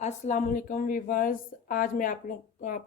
अस्सलाम वालेकुम व्यूवर्स। आज मैं आप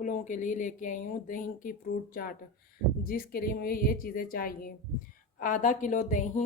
लोगों के लिए लेके आई हूँ दही की फ्रूट चाट, जिसके लिए मुझे ये चीज़ें चाहिए। आधा किलो दही,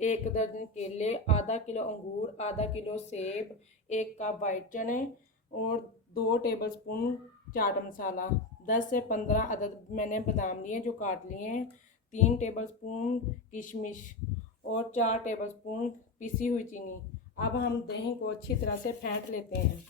1 दर्जन केले, आधा किलो अंगूर, आधा किलो सेब, 1 कप वाइट चने और 2 टेबलस्पून चाट मसाला। 10 से 15 अदद मैंने बादाम लिए जो काट लिए हैं, 3 टेबलस्पून किशमिश और 4 टेबलस्पून पिसी हुई चीनी। अब हम दही को अच्छी तरह से फेंट लेते हैं।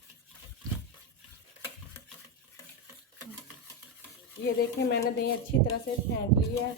ये देखें, मैंने दही अच्छी तरह से फेंट ली है।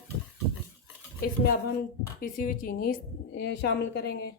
इसमें अब हम पिसी हुई चीनी शामिल करेंगे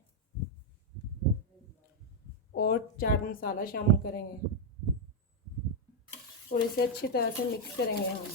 और चाट मसाला शामिल करेंगे और इसे अच्छी तरह से मिक्स करेंगे हम।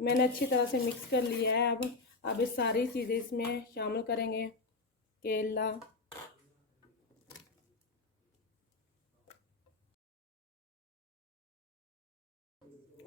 मैंने अच्छी तरह से मिक्स कर लिया है। अब ये सारी चीज़ें इसमें शामिल करेंगे। केला,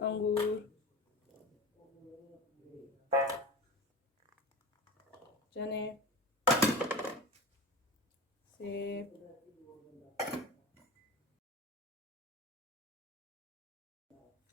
अंगूर, चने, सेब,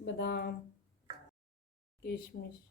बादाम, किशमिश।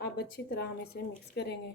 अब अच्छी तरह हम इसे मिक्स करेंगे।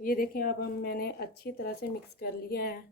ये देखें, अब मैंने अच्छी तरह से मिक्स कर लिया है।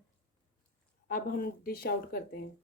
अब हम डिश आउट करते हैं।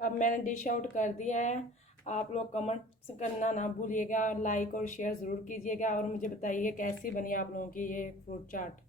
अब मैंने डिश आउट कर दिया है। आप लोग कमेंट्स करना ना भूलिएगा, लाइक और शेयर ज़रूर कीजिएगा और मुझे बताइए कैसी बनी आप लोगों की ये फ्रूट चाट।